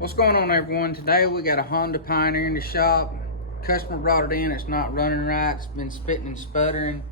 What's going on, everyone? Today we got a Honda Pioneer in the shop. Customer brought it in, it's not running right, it's been spitting and sputtering.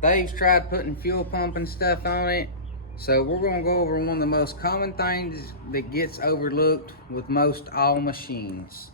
Dave's tried putting fuel pump and stuff on it. So we're gonna go over one of the most common things that gets overlooked with most all machines.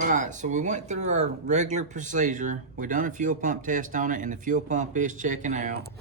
Alright, so we went through our regular procedure. We done a fuel pump test on it and the fuel pump is checking out.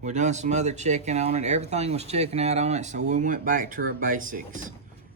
We done some other checking on it. Everything was checking out on it, so we went back to our basics.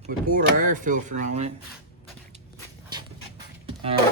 We pulled our air filter on it,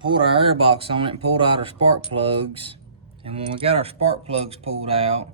pulled our air box on it, and pulled out our spark plugs. And when we got our spark plugs pulled out,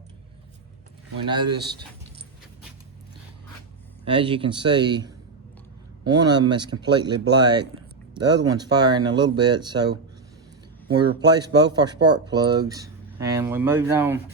we noticed, as you can see, one of them is completely black. The other one's firing a little bit, so we replaced both our spark plugs and we moved on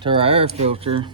to our air filter.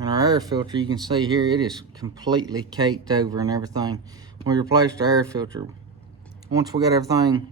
And our air filter, you can see here, it is completely caked over and everything. We replaced our air filter. Once we got everything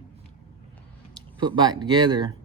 put back together,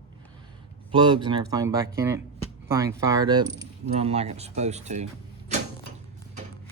plugs and everything back in it, thing fired up, run like it's supposed to.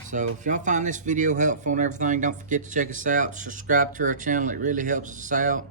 So if y'all find this video helpful and everything, don't forget to check us out. Subscribe to our channel, it really helps us out.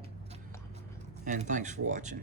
And thanks for watching.